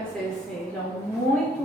que vocês sejam muito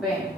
bem.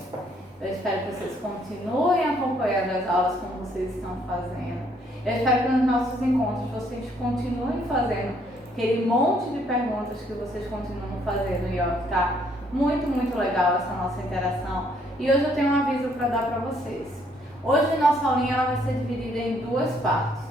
Eu espero que vocês continuem acompanhando as aulas como vocês estão fazendo. Eu espero que nos nossos encontros vocês continuem fazendo aquele monte de perguntas que vocês continuam fazendo, e ó, tá muito legal essa nossa interação. E hoje eu tenho um aviso para dar para vocês. Hoje nossa aulinha ela vai ser dividida em duas partes.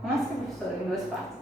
Como assim, professora? Em duas partes?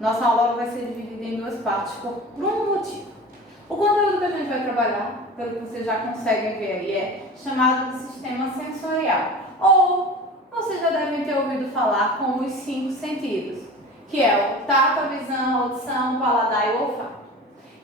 Nossa aula vai ser dividida em duas partes por um motivo. O conteúdo que a gente vai trabalhar, pelo que vocês já conseguem ver aí, é chamado de sistema sensorial. Ou vocês já devem ter ouvido falar como os 5 sentidos, que é o tato, a visão, a audição, o paladar e o olfato.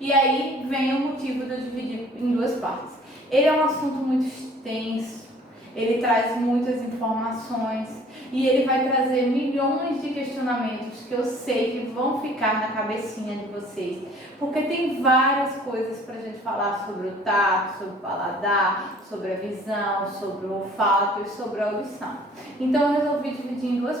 E aí vem o motivo de eu dividir em duas partes. Ele é um assunto muito extenso, ele traz muitas informações e ele vai trazer milhões de questionamentos que eu sei que vão ficar na cabecinha de vocês, porque tem várias coisas para a gente falar sobre o tato, sobre o paladar, sobre a visão, sobre o olfato e sobre a audição. Então eu resolvi dividir em duas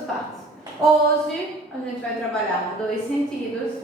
partes. Hoje a gente vai trabalhar 2 sentidos.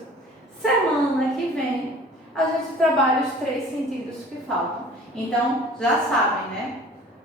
Semana que vem a gente trabalha os 3 sentidos que faltam. Então já sabem, né?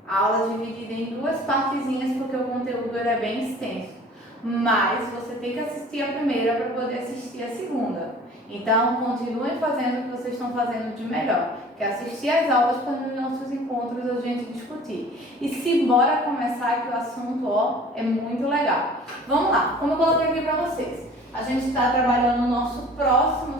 A aula dividida em 2 partezinhas porque o conteúdo ele é bem extenso. Mas você tem que assistir a primeira para poder assistir a segunda. Então continuem fazendo o que vocês estão fazendo de melhor, que é assistir as aulas para nos nossos encontros a gente discutir. E se bora começar que o assunto ó, é muito legal. Vamos lá, como eu coloquei aqui para vocês. A gente está trabalhando o nosso próximo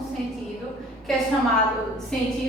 sentido, que é chamado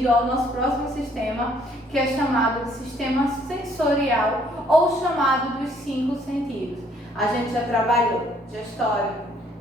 ao nosso próximo sistema, que é chamado de sistema sensorial ou chamado dos 5 sentidos. A gente já trabalhou gestório,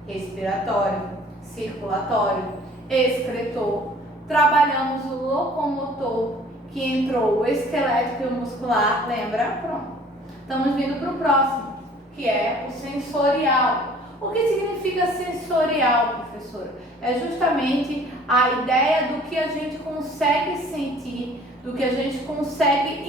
respiratório, circulatório, excretor, trabalhamos o locomotor, que entrou o esquelético e o muscular, lembra? Pronto. Estamos vindo para o próximo, que é o sensorial. O que significa sensorial, professora? É justamente a ideia do que a gente consegue sentir, do que a gente consegue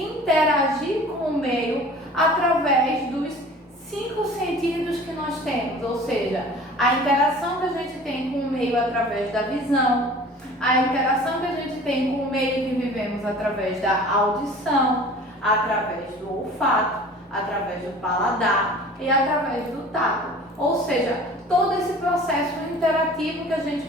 interagir com o meio através dos 5 sentidos que nós temos, ou seja, a interação que a gente tem com o meio através da visão, a interação que a gente tem com o meio que vivemos através da audição, através do olfato, através do paladar e através do tato. Ou seja, todo esse processo interativo que a gente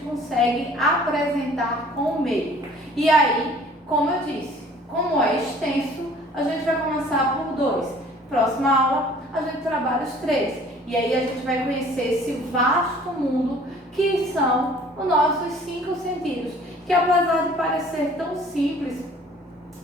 consegue apresentar com o meio. E aí, como eu disse, como é extenso, a gente vai começar por 2. Próxima aula, a gente trabalha os 3. E aí a gente vai conhecer esse vasto mundo que são os nossos 5 sentidos. Que apesar de parecer tão simples,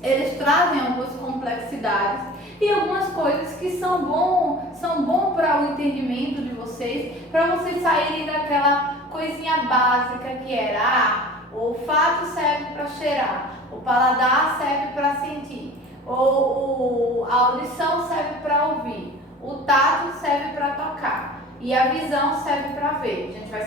eles trazem algumas complexidades e algumas coisas que são bom para o entendimento de vocês, para vocês saírem daquela coisinha básica que era o olfato serve para cheirar, o paladar serve para sentir, a audição serve para ouvir, o tato serve para tocar e a visão serve para ver. A gente vai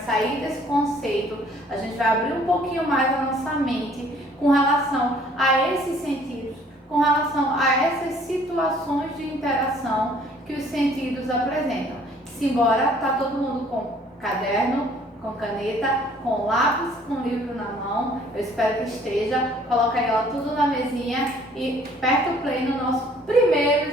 sair desse conceito, a gente vai abrir um pouquinho mais a nossa mente com relação a esses sentidos, com relação a essas situações de interação que os sentidos apresentam. Simbora, tá todo mundo com caderno, com caneta, com lápis, com livro na mão? Eu espero que esteja. Coloca aí ó, tudo na mesinha e aperta o play no nosso primeiro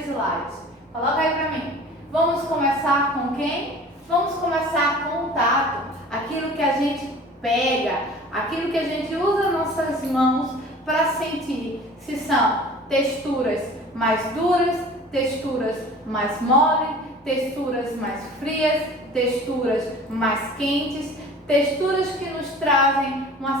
slide. Coloca aí pra mim. Vamos começar com quem? Vamos começar com o tato, aquilo que a gente pega, aquilo que a gente usa nossas mãos para sentir se são texturas mais duras, texturas mais moles, texturas mais frias, texturas mais quentes, texturas que nos trazem uma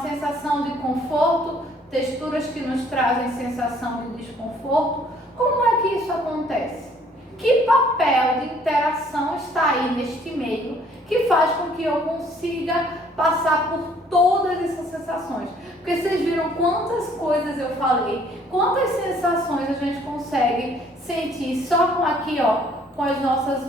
sensação de conforto, texturas que nos trazem sensação de desconforto. Como é que isso acontece? Que papel de interação está aí neste meio que faz com que eu consiga passar por todas essas sensações? Porque vocês viram quantas coisas eu falei, quantas sensações a gente consegue sentir só com aqui, ó, com as nossas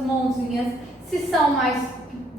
mãozinhas, se são mais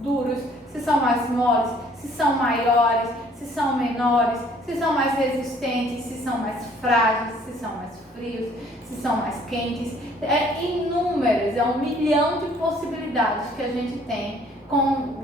duros, se são mais moles, se são maiores, se são menores, se são mais resistentes, se são mais frágeis, se são mais frios, se são mais quentes. É inúmeras, é 1 milhão de possibilidades que a gente tem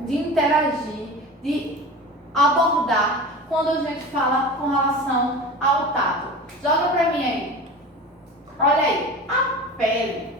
de interagir, de abordar quando a gente fala com relação ao tato? Joga pra mim aí. Olha aí, a pele.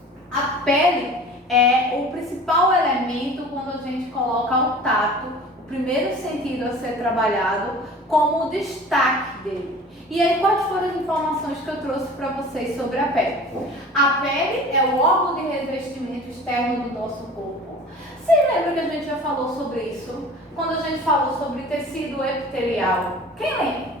A pele é o principal elemento quando a gente coloca o tato, o primeiro sentido a ser trabalhado, como o destaque dele. E aí, quais foram as informações que eu trouxe para vocês sobre a pele? A pele é o órgão de revestimento externo do nosso corpo. Você lembra que a gente já falou sobre isso? Quando a gente falou sobre tecido epitelial. Quem lembra?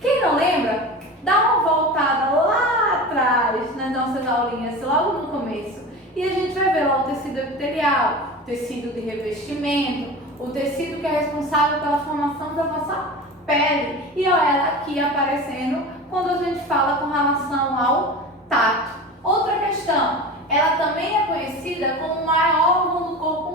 Quem não lembra, dá uma voltada lá atrás nas nossas aulinhas, logo no começo. E a gente vai ver lá o tecido epitelial, o tecido de revestimento, o tecido que é responsável pela formação da nossa pele. E olha ela aqui aparecendo quando a gente fala com relação ao tato. Outra questão, ela também é conhecida como o maior órgão do corpo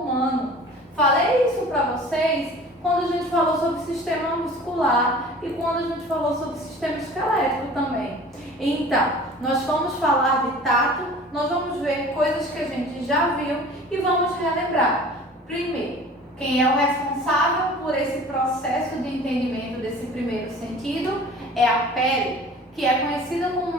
humano. Falei isso para vocês quando a gente falou sobre sistema muscular e quando a gente falou sobre sistema esquelético também. Então, nós vamos falar de tato, nós vamos ver coisas que a gente já viu e vamos relembrar. Primeiro, quem é o responsável por esse processo de entendimento desse primeiro sentido é a pele, que é conhecida como o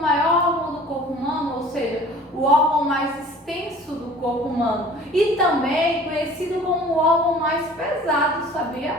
maior órgão do corpo humano, ou seja, o órgão mais extenso do corpo humano e também conhecido como o órgão mais pesado, sabia?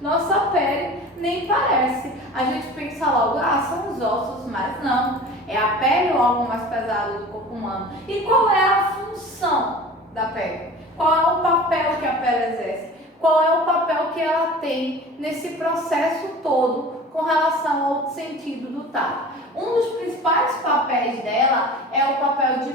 Nossa pele nem parece. A gente pensa logo, são os ossos, mas não. É a pele o órgão mais pesado do corpo humano. E qual é a função da pele? Qual é o papel que a pele exerce? Qual é o papel que ela tem nesse processo todo com relação ao sentido do tato? Um dos principais papéis dela é o papel de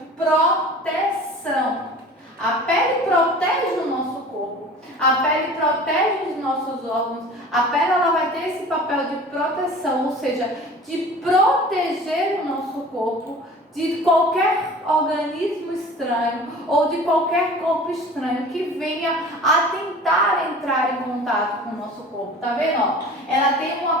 proteção. A pele protege o nosso corpo, a pele protege os nossos órgãos, a pele ela vai ter esse papel de proteção, ou seja, de proteger o nosso corpo de qualquer organismo estranho ou de qualquer corpo estranho que venha a tentar entrar em contato com o nosso corpo. Tá vendo? Ó, ela tem uma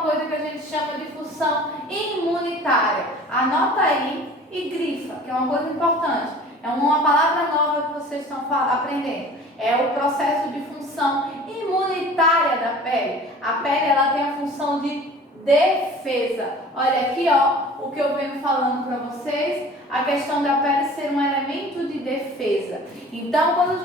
coisa que a gente chama de função imunitária. Anota aí e grifa, que é uma coisa importante. É uma palavra nova que vocês estão aprendendo. É o processo de função imunitária da pele. A pele ela tem a função de defesa. Olha aqui, ó, o que eu venho falando para vocês, a questão da pele ser um elemento de defesa. Então, quando a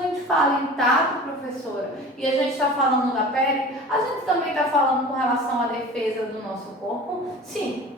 gente fala em tato, professora, e a gente está falando da pele, a gente também está falando com relação à defesa do nosso corpo? Sim,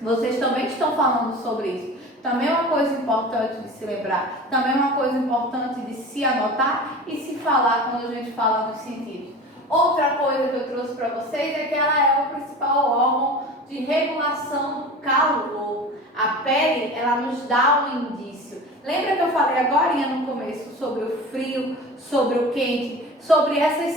vocês também estão falando sobre isso. Também é uma coisa importante de se lembrar, também é uma coisa importante de se anotar e se falar quando a gente fala dos sentidos. Outra coisa que eu trouxe para vocês é que ela é o principal órgão de regulação do calor. A pele, ela nos dá um indício. Lembra que eu falei agora no começo sobre o frio, sobre o quente, sobre essas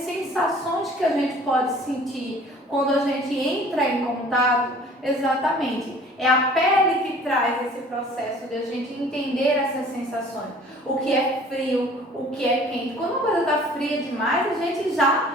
sensações que a gente pode sentir quando a gente entra em contato? Exatamente. É a pele que traz esse processo de a gente entender essas sensações. O que é frio, o que é quente. Quando uma coisa está fria demais, a gente já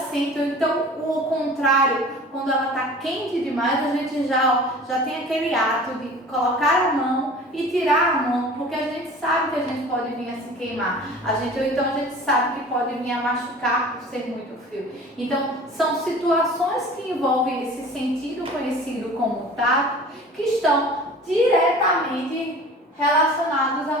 sente. Então, o contrário, quando ela está quente demais, a gente já tem aquele ato de colocar a mão e tirar a mão, porque a gente sabe que a gente pode vir a se queimar. Ou então a gente sabe que pode vir a machucar por ser muito frio. Então, são situações que envolvem esse sentido conhecido como tato, que estão diretamente relacionados à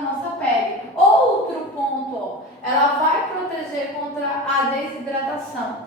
nossa pele. Outro ponto, ó, ela vai proteger contra a desidratação.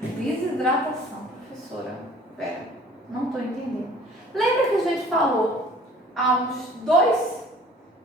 Desidratação, professora? Pera, não estou entendendo. Lembra que a gente falou há uns 2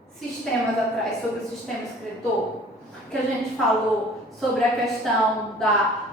sistemas atrás sobre o sistema excretor? Que a gente falou sobre a questão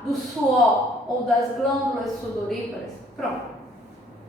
do suor ou das glândulas sudoríparas? Pronto.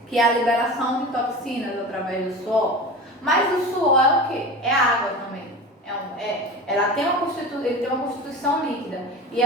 Que é a liberação de toxinas através do suor. Mas o suor é o quê? É água também. Ele tem uma constituição líquida. E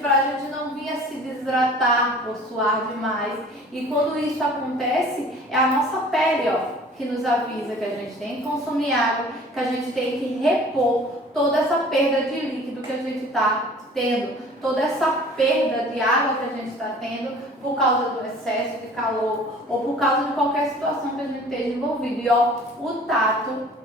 pra gente não vir a se desidratar ou suar demais. E quando isso acontece, é a nossa pele, ó, que nos avisa que a gente tem que consumir água, que a gente tem que repor toda essa perda de líquido que a gente está tendo, toda essa perda de água que a gente está tendo por causa do excesso de calor ou por causa de qualquer situação que a gente esteja envolvido. E ó, o tato,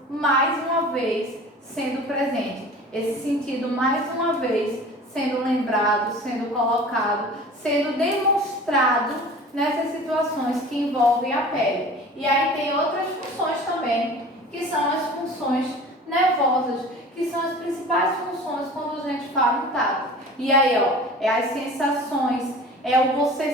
mais uma vez, sendo presente. Esse sentido, mais uma vez, sendo lembrado, sendo colocado, sendo demonstrado nessas situações que envolvem a pele. E aí tem outras funções também, que são as funções nervosas, que são as principais funções quando a gente fala em tato. E aí, ó, é as sensações, é o você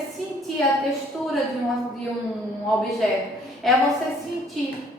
sentir a textura de um objeto, é você sentir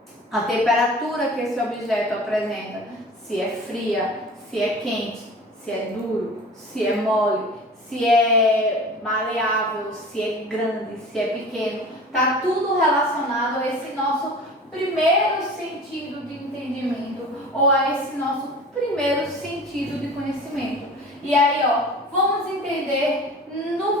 a temperatura que esse objeto apresenta, se é fria, se é quente, se é duro, se é mole, se é maleável, se é grande, se é pequeno. Tá tudo relacionado a esse nosso primeiro sentido de entendimento ou a esse nosso primeiro sentido de conhecimento. E aí, ó, vamos entender no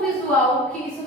visual o que isso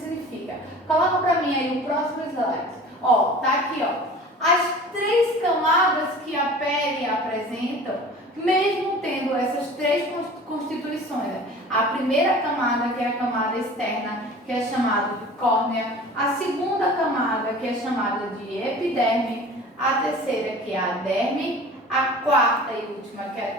significa. Coloca para mim aí o próximo slide. Ó, tá aqui, ó. As 3 camadas que a pele apresenta, mesmo tendo essas 3 constituições, né? A primeira camada, que é a camada externa, que é chamada de córnea, a segunda camada, que é chamada de epiderme, a terceira, que é a derme, a quarta e última, que é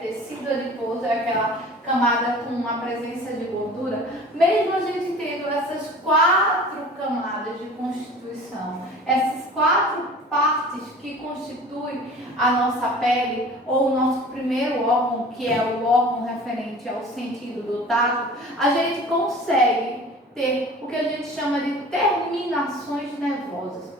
tecido adiposo, é aquela camada com uma presença de gordura. Mesmo a gente tendo essas 4 camadas de constituição, essas 4 partes que constituem a nossa pele, ou o nosso primeiro órgão, que é o órgão referente ao sentido do tato, a gente consegue ter o que a gente chama de terminações nervosas.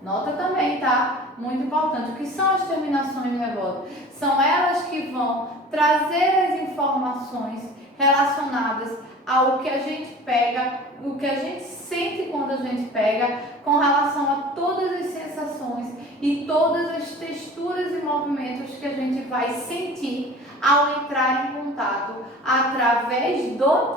Nota também, tá? Muito importante. O que são as terminações nervosas? São elas que vão trazer as informações relacionadas ao que a gente pega, o que a gente sente quando a gente pega, com relação a todas as sensações e todas as texturas e movimentos que a gente vai sentir ao entrar em contato através do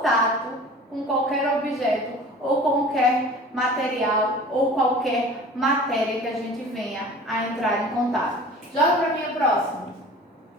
tato com qualquer objeto ou qualquer material ou qualquer matéria que a gente venha a entrar em contato. Joga para mim o próximo.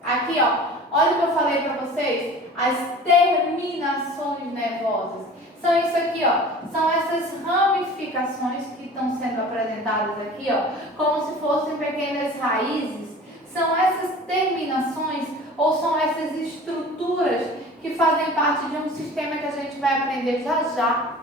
Aqui, ó, olha o que eu falei para vocês, as terminações nervosas. São isso aqui, ó, são essas ramificações que estão sendo apresentadas aqui, ó, como se fossem pequenas raízes. São essas terminações ou são essas estruturas que fazem parte de um sistema que a gente vai aprender já já,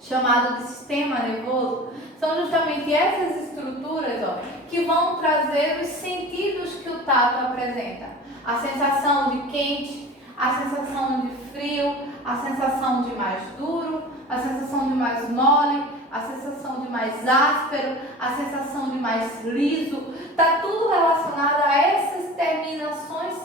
chamado de sistema nervoso. São justamente essas estruturas, ó, que vão trazer os sentidos que o tato apresenta. A sensação de quente, a sensação de frio, a sensação de mais duro, a sensação de mais mole, a sensação de mais áspero, a sensação de mais liso. Está tudo relacionado a essas terminações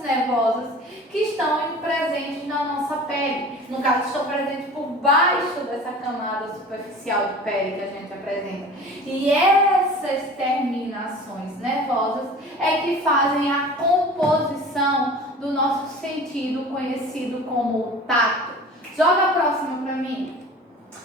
nervosas que estão presentes na nossa pele. No caso, estão presentes por baixo dessa camada superficial de pele que a gente apresenta. E essas terminações nervosas é que fazem a composição do nosso sentido conhecido como tato. Joga a próxima para mim.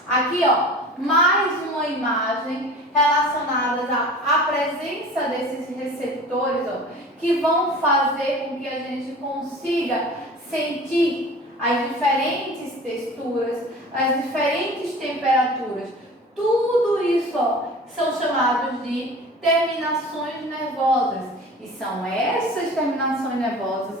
Aqui, ó, mais uma imagem relacionada à presença desses receptores, ó, que vão fazer com que a gente consiga sentir as diferentes texturas, as diferentes temperaturas. Tudo isso, ó, são chamados de terminações nervosas. E são essas terminações nervosas,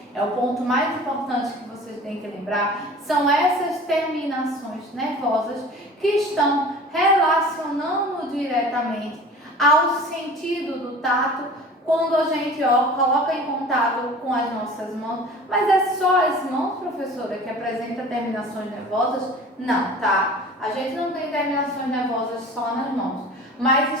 é o ponto mais importante que vocês têm que lembrar, são essas terminações nervosas que estão relacionando diretamente ao sentido do tato quando a gente, ó, coloca em contato com as nossas mãos. Mas é só as mãos, professora, que apresenta terminações nervosas? Não, tá? A gente não tem terminações nervosas só nas mãos, mas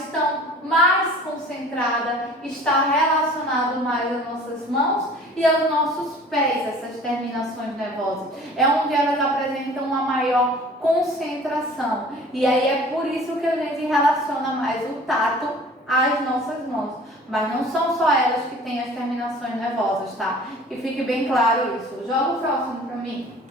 estão mais concentradas, está relacionado mais às nossas mãos e aos nossos pés, essas terminações nervosas. É onde elas apresentam uma maior concentração. E aí é por isso que a gente relaciona mais o tato às nossas mãos. Mas não são só elas que têm as terminações nervosas, tá? Que fique bem claro isso. Joga o próximo para mim.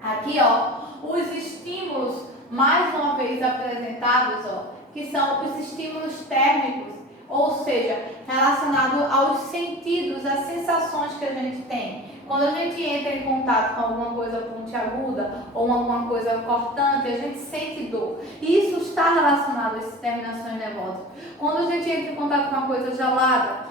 Aqui, ó, os estímulos, mais uma vez apresentados, ó, que são os estímulos térmicos, ou seja, relacionado aos sentidos, às sensações que a gente tem. Quando a gente entra em contato com alguma coisa pontiaguda ou alguma coisa cortante, a gente sente dor. E isso está relacionado a essas terminações nervosas. Quando a gente entra em contato com uma coisa gelada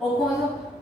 ou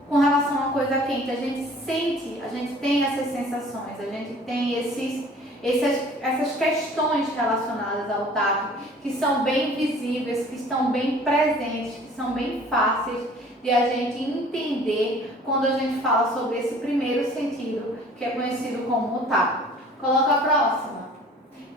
com relação a uma coisa coisa quente, a gente sente, a gente tem essas sensações, a gente tem essas questões relacionadas ao tato, que são bem visíveis, que estão bem presentes, que são bem fáceis de a gente entender quando a gente fala sobre esse primeiro sentido, que é conhecido como o tato. Coloca a próxima.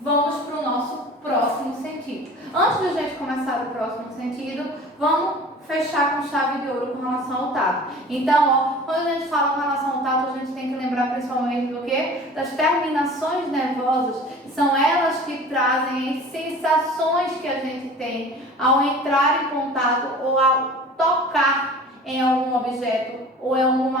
Vamos para o nosso próximo sentido. Antes de a gente começar o próximo sentido, vamos fechar com chave de ouro com relação ao tato. Então, quando a gente fala com relação ao tato, a gente tem que lembrar principalmente do quê? Das terminações nervosas. São elas que trazem as sensações que a gente tem ao entrar em contato ou ao tocar em algum objeto ou em alguma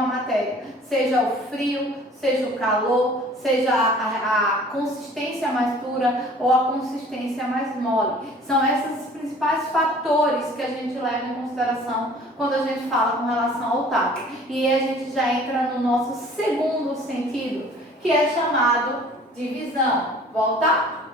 matéria. Seja o frio, seja o calor, seja a consistência mais dura ou a consistência mais mole. São esses os principais fatores que a gente leva em consideração quando a gente fala com relação ao tato. E a gente já entra no nosso segundo sentido, que é chamado de visão. Volta?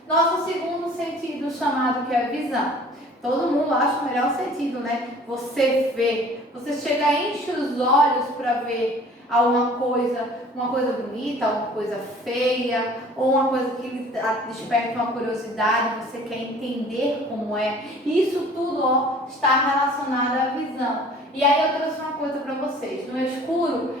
Nosso segundo sentido chamado que é visão. Todo mundo acha o melhor sentido, né? Você vê, você chega, enche os olhos para ver alguma coisa, uma coisa bonita, uma coisa feia, ou uma coisa que lhe desperta uma curiosidade, você quer entender como é. Isso tudo, está relacionado à visão. E aí eu trouxe uma coisa para vocês. No escuro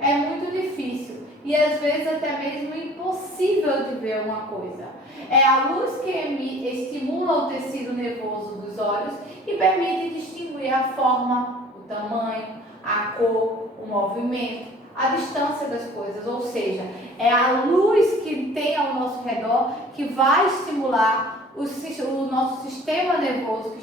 é muito difícil e às vezes até mesmo impossível de ver uma coisa. É a luz que estimula o tecido nervoso dos olhos e permite distinguir a forma, o tamanho, a cor, o movimento, a distância das coisas. Ou seja, é a luz que tem ao nosso redor que vai estimular o nosso sistema nervoso, que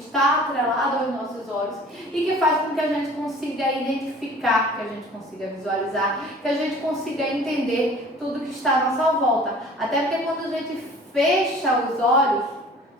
está atrelado aos nossos olhos e que faz com que a gente consiga identificar, que a gente consiga visualizar, que a gente consiga entender tudo que está à nossa volta. Até porque quando a gente fecha os olhos,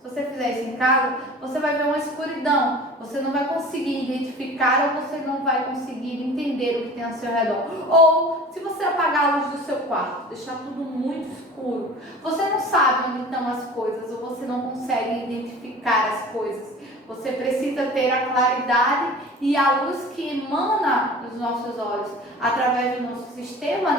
se você fizer isso em casa, você vai ver uma escuridão. Você não vai conseguir identificar ou você não vai conseguir entender o que tem ao seu redor. Ou, se você apagar a luz do seu quarto, deixar tudo muito escuro, você não sabe onde estão as coisas ou você não consegue identificar as coisas. Você precisa ter a claridade e a luz que emana dos nossos olhos através do nosso sistema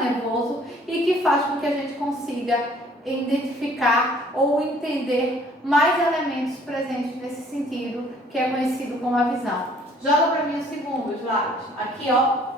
nervoso e que faz com que a gente consiga identificar ou entender mais elementos presentes nesse sentido, que é conhecido como a visão. Joga para mim o segundo slide. Aqui, ó.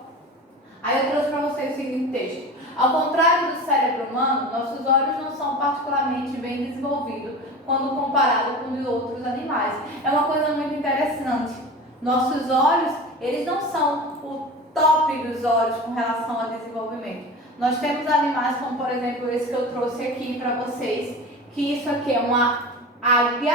Aí eu trouxe para vocês o seguinte texto. Ao contrário do cérebro humano, nossos olhos não são particularmente bem desenvolvidos quando comparado com os de outros animais. É uma coisa muito interessante. Nossos olhos, eles não são o top dos olhos com relação ao desenvolvimento. Nós temos animais como, por exemplo, esse que eu trouxe aqui para vocês, que isso aqui é uma águia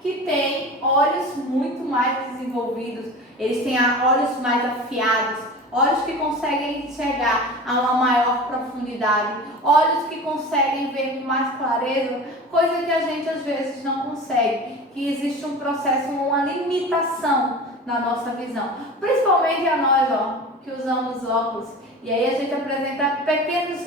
que tem olhos muito mais desenvolvidos, eles têm olhos mais afiados, olhos que conseguem enxergar a uma maior profundidade, olhos que conseguem ver com mais clareza, coisa que a gente às vezes não consegue, que existe um processo, uma limitação na nossa visão, principalmente a nós, ó, que usamos óculos. E aí a gente apresenta pequenas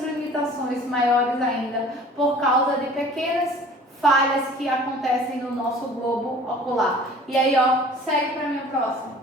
limitações maiores ainda por causa de pequenas falhas que acontecem no nosso globo ocular. E aí, ó, segue para mim o próximo.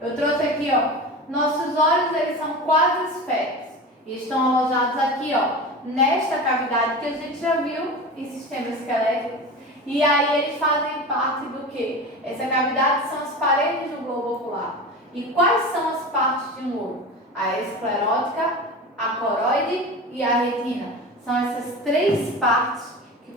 Eu trouxe aqui, ó, nossos olhos, eles são quase esféricos e estão alojados aqui, ó, nesta cavidade que a gente já viu em sistema esquelético. E aí eles fazem parte do quê? Essa cavidade são as paredes do globo ocular. E quais são as partes de um olho? A esclerótica, a coroide e a retina. São essas três partes que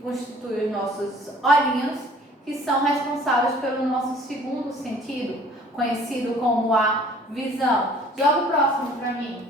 constituem os nossos olhinhos, que são responsáveis pelo nosso segundo sentido, conhecido como a visão. Joga o próximo para mim.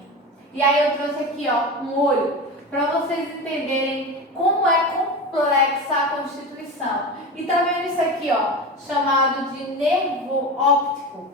E aí eu trouxe aqui, ó, um olho, para vocês entenderem como é complexa a constituição. E tá vendo isso aqui, ó, chamado de nervo óptico?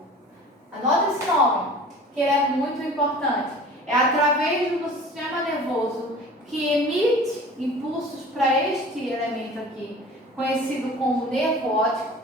Anota esse nome, que ele é muito importante. É através do sistema nervoso que emite impulsos para este elemento aqui, conhecido como nervo óptico,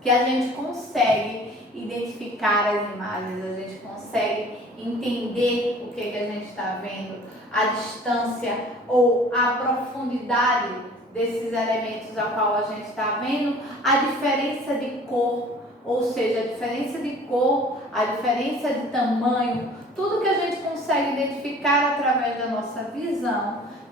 que a gente consegue identificar as imagens, a gente consegue entender o que a gente está vendo, a distância ou a profundidade desses elementos a qual a gente está vendo, a diferença de cor, ou seja, a diferença de cor, a diferença de tamanho, tudo que a gente consegue identificar através da nossa visão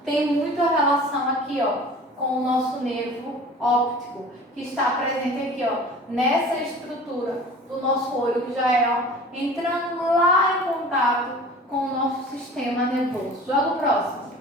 tem muita relação aqui, ó, com o nosso nervo óptico, que está presente aqui, ó, nessa estrutura do nosso olho, que já é, ó, entrando lá em contato com o nosso sistema nervoso. Joga o próximo.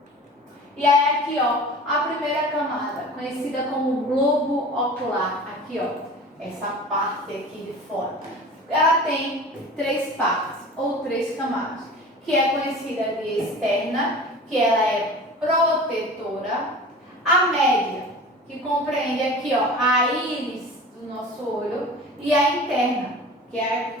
E aí aqui, ó, a primeira camada, conhecida como globo ocular, aqui, ó, essa parte aqui de fora. Ela tem 3 partes, ou 3 camadas, que é conhecida de externa, que ela é protetora, a média, que compreende aqui, ó, a íris do nosso olho, e a interna, que é a que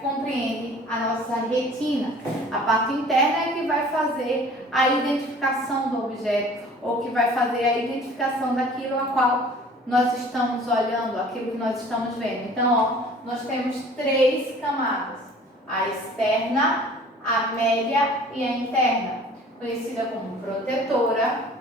compreende a nossa retina. A parte interna é que vai fazer a identificação do objeto, ou que vai fazer a identificação daquilo a qual nós estamos olhando, aquilo que nós estamos vendo. Então, ó, nós temos 3 camadas, a externa, a média e a interna, conhecida como protetora,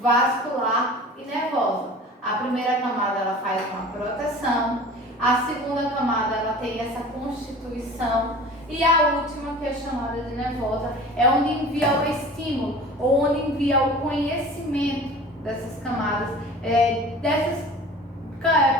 vascular e nervosa. A primeira camada ela faz uma proteção, a segunda camada ela tem essa constituição e a última, que é chamada de nervosa, é onde envia o estímulo ou onde envia o conhecimento dessas camadas,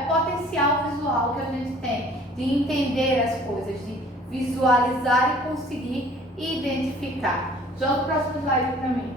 potencial visual que a gente tem de entender as coisas, de visualizar e conseguir identificar. Joga o próximo slide para mim.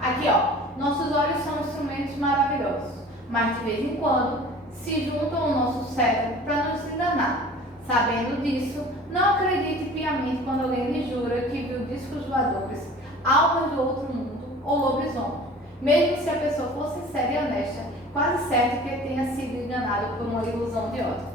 Aqui, ó, nossos olhos são instrumentos maravilhosos, mas de vez em quando se juntam ao nosso cérebro para nos enganar. Sabendo disso, não acredite piamente quando alguém lhe jura que viu discos voadores, almas do outro mundo ou lobisomem. Mesmo se a pessoa for sincera e honesta, quase certo que ele tenha sido enganado por uma ilusão de ótica.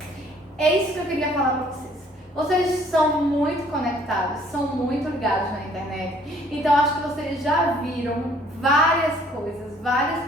É isso que eu queria falar para vocês. Vocês são muito conectados, são muito ligados na internet. Então, acho que vocês já viram várias coisas, vários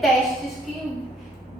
testes que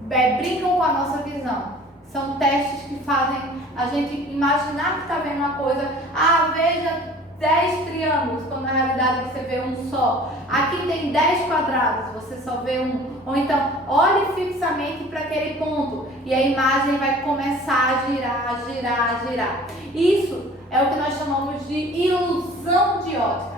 brincam com a nossa visão. São testes que fazem a gente imaginar que está vendo uma coisa. Ah, veja 10 triângulos, quando na realidade você vê um só. Aqui tem 10 quadrados, você só vê um. Ou então, olhe fixamente para aquele ponto e a imagem vai começar a girar, girar, girar. Isso é o que nós chamamos de ilusão de ótica.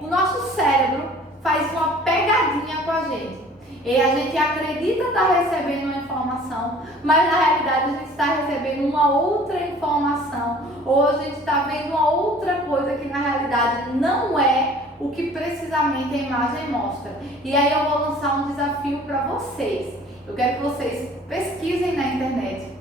O nosso cérebro faz uma pegadinha com a gente. E a gente acredita estar recebendo uma informação, mas na realidade a gente está recebendo uma outra informação, ou a gente está vendo uma outra coisa que na realidade não é o que precisamente a imagem mostra. E aí eu vou lançar um desafio para vocês. Eu quero que vocês pesquisem na internet,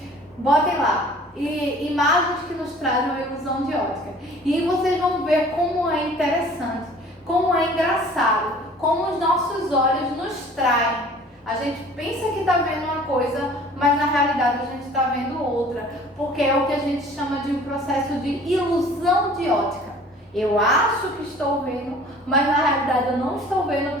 botem lá imagens que nos trazem uma ilusão de ótica. E vocês vão ver como é interessante, como é engraçado, como os nossos olhos nos traem. A gente pensa que está vendo uma coisa, mas na realidade a gente está vendo outra, porque é o que a gente chama de um processo de ilusão de ótica. Eu acho que estou vendo, mas na realidade eu não estou vendo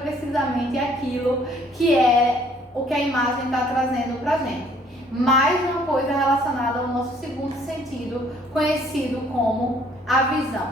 precisamente aquilo que é o que a imagem está trazendo para a gente. Mais uma coisa relacionada ao nosso segundo sentido, conhecido como a visão.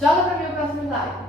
Joga para mim o próximo slide.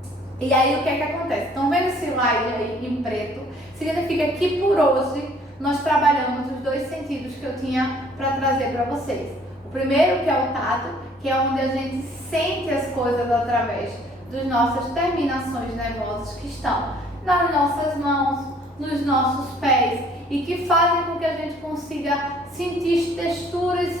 E aí o que é que acontece? Estão vendo esse slide aí em preto? Significa que por hoje nós trabalhamos os 2 sentidos que eu tinha para trazer para vocês. O primeiro, que é o tato, que é onde a gente sente as coisas através das nossas terminações nervosas que estão nas nossas mãos, nos nossos pés e que fazem com que a gente consiga sentir texturas,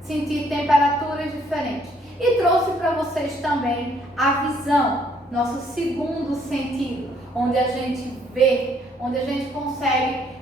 sentir temperaturas diferentes. E trouxe para vocês também a visão, nosso segundo sentido, onde a gente vê, onde a gente consegue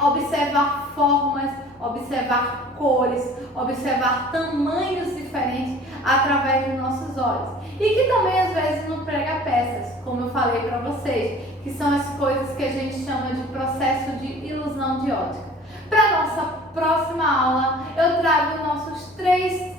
observar formas, observar cores, observar tamanhos diferentes através dos nossos olhos. E que também às vezes não prega peças, como eu falei para vocês, que são as coisas que a gente chama de processo de ilusão de ótica. Para a nossa próxima aula, eu trago os nossos 3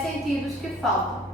sentidos que faltam: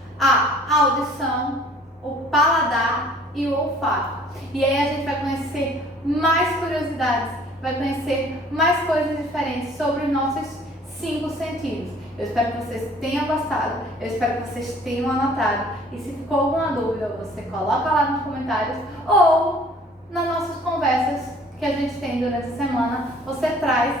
a audição, o paladar e o olfato. E aí a gente vai conhecer mais curiosidades, vai conhecer mais coisas diferentes sobre os nossos 5 sentidos. Eu espero que vocês tenham gostado, eu espero que vocês tenham anotado. E se ficou alguma dúvida, você coloca lá nos comentários ou nas nossas conversas que a gente tem durante a semana, você traz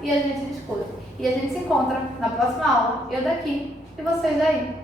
e a gente discute. E a gente se encontra na próxima aula, eu daqui e vocês daí.